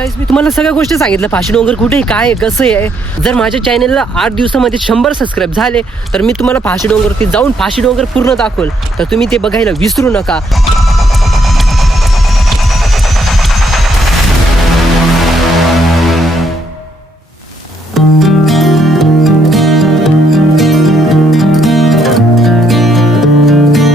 गाईस मी तुम्हाला सगळ्या गोष्टी सांगितलं, फाशी डोंगर कुठे आहे, काय आहे, कसं आहे. जर माझ्या चॅनलला 8 दिवसामध्ये 100 सबस्क्राईब झाले तर मी तुम्हाला फाशी डोंगरवरती जाऊन फाशी डोंगर पूर्ण दाखवल, तर तुम्ही ते बघायला विसरू नका.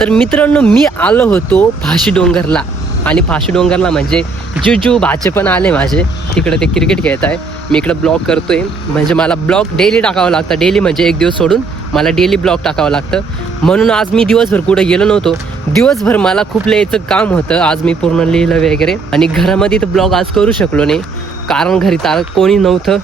तर मित्रांनो, मी आलो होतो फाशी डोंगरला. आणि फाशी डोंगरला म्हणजे जुजू भाचे पण आले माझे, तिकडे ते क्रिकेट खेळत आहे. मी इकडं ब्लॉग करतोय, म्हणजे मला ब्लॉग डेली टाकावं लागतं. डेली म्हणजे एक दिवस सोडून मला डेली ब्लॉग टाकावं लागतं. म्हणून आज मी दिवसभर कुठे गेलो नव्हतो. दिवसभर मला खूप लिहायचं काम होतं. आज मी पूर्ण लिहिलं वगैरे. आणि घरामध्ये तर ब्लॉग आज करू शकलो नाही, कारण घरी तार कोणी नव्हतं.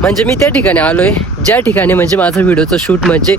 म्हणजे मी त्या ठिकाणी आलो आहे ज्या ठिकाणी म्हणजे माझं व्हिडिओचं शूट, म्हणजे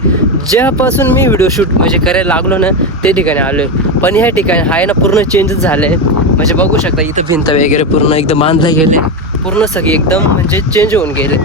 ज्यापासून मी व्हिडिओ शूट म्हणजे करायला लागलो ना, त्या ठिकाणी आलो आहे. पण ह्या ठिकाणी आहे ना पूर्ण चेंजच झालं आहे. म्हणजे बघू शकता इथं भिंत वगैरे पूर्ण एकदम बांधले गेले, पूर्ण सगळे एकदम म्हणजे चेंज होऊन गेले.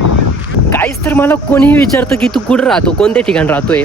गाईस तर मला कोणीही विचारतं की तू कुठं राहतो, कोणत्या ठिकाणी राहतो आहे.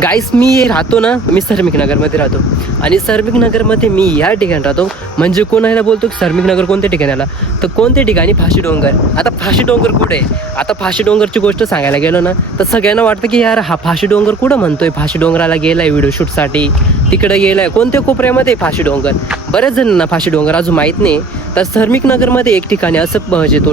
गाईस मी राहतो ना, मी सर्मिक नगरमध्ये राहतो. आणि सर्मिक नगरमध्ये मी ह्या ठिकाणी राहतो. म्हणजे कोणाला बोलतो की सर्मिक नगर कोणत्या ठिकाणी आला, तर कोणत्या ठिकाणी फाशी डोंगर. आता फाशी डोंगर कुठे आहे, आता फाशी डोंगरची गोष्ट सांगायला गेलो ना तर सगळ्यांना वाटतं की यार हा फाशी डोंगर कुठं म्हणतोय, फाशी डोंगराला गेला आहे व्हिडिओ शूटसाठी, तिकडे गेला आहे. कोणत्या कोपऱ्यामध्ये फाशी डोंगर, बऱ्याच जणांना फाशी डोंगर अजून माहीत नाही. तर सर्मिक नगरमध्ये एक ठिकाणी असं म्हणजे तो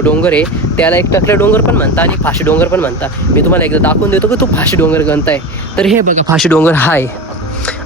डोंगर आहे, त्याला एक टकल्या डोंगर पण म्हणता आणि फाशी डोंगर पण म्हणता. मी तुम्हाला एकदा दाखवून देतो की तो फाशी डोंगर गणता आहे. तर हे बघा फाशी डोंगर हा आहे,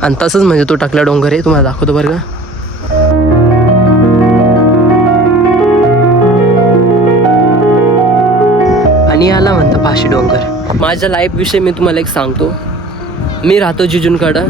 आणि तसंच म्हणजे तो टकला डोंगर आहे. तुम्हाला दाखवतो बरं का. आणि याला म्हणता फाशी डोंगर. माझ्या लाईफविषयी मी तुम्हाला एक सांगतो. मी राहतो जिजूंकडं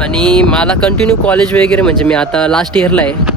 आणि मला कंटिन्यू कॉलेज वगैरे म्हणजे मी आता लास्ट इयरला आहे.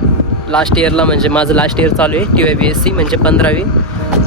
लास्ट इयरला म्हणजे माझं लास्ट इयर चालू आहे TYBSc म्हणजे 15वी,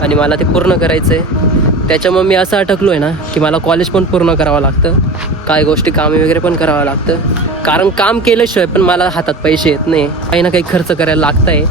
आणि मला ते पूर्ण करायचं आहे. त्याच्यामुळे मी असं अटकलो आहे ना की मला कॉलेज पण पूर्ण करावं लागतं, काही गोष्टी कामे वगैरे पण करावं लागतं. कारण काम केल्याशिवाय पण मला हातात पैसे येत नाही, काही ना काही खर्च करायला लागतं आहे.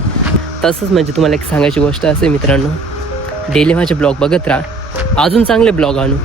तसंच म्हणजे तुम्हाला एक सांगायची गोष्ट असे मित्रांनो, डेली माझे ब्लॉग बघत राहा, अजून चांगले ब्लॉग आणू.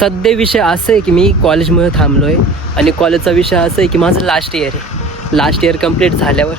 सध्या विषय असं आहे की मी कॉलेजमुळे थांबलो आहे, आणि कॉलेजचा विषय असं आहे की माझं लास्ट इयर आहे. लास्ट इयर कंप्लीट झाल्यावर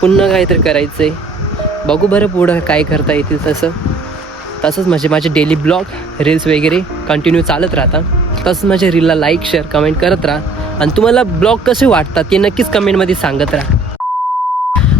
पुन्हा काहीतरी करायचं आहे. बघू बरं पुढं काय करता येतील तसंच म्हणजे माझे डेली ब्लॉग रील्स वगैरे कंटिन्यू चालत राहतात. तसंच माझ्या रीलला लाईक शेअर कमेंट करत राहा, आणि तुम्हाला ब्लॉग कसे वाटतात ते नक्कीच कमेंटमध्ये सांगत राहा.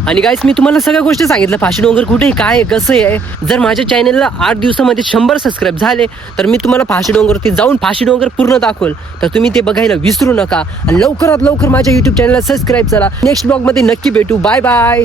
आणि गाईस मी तुम्हाला सगळ्या गोष्टी सांगितलं, फाशी डोंगर कुठे आहे, काय आहे, कसं आहे. जर माझ्या चॅनलला 8 दिवसामध्ये 100 सबस्क्राईब झाले तर मी तुम्हाला फाशी डोंगरवरती जाऊन फाशी डोंगर पूर्ण दाखवल, तर तुम्ही ते बघायला विसरू नका. आणि लवकरात लवकर माझ्या यूट्यूब चॅनलला सबस्क्राईब करा. नेक्स्ट ब्लॉगमध्ये नक्की भेटू. Bye bye.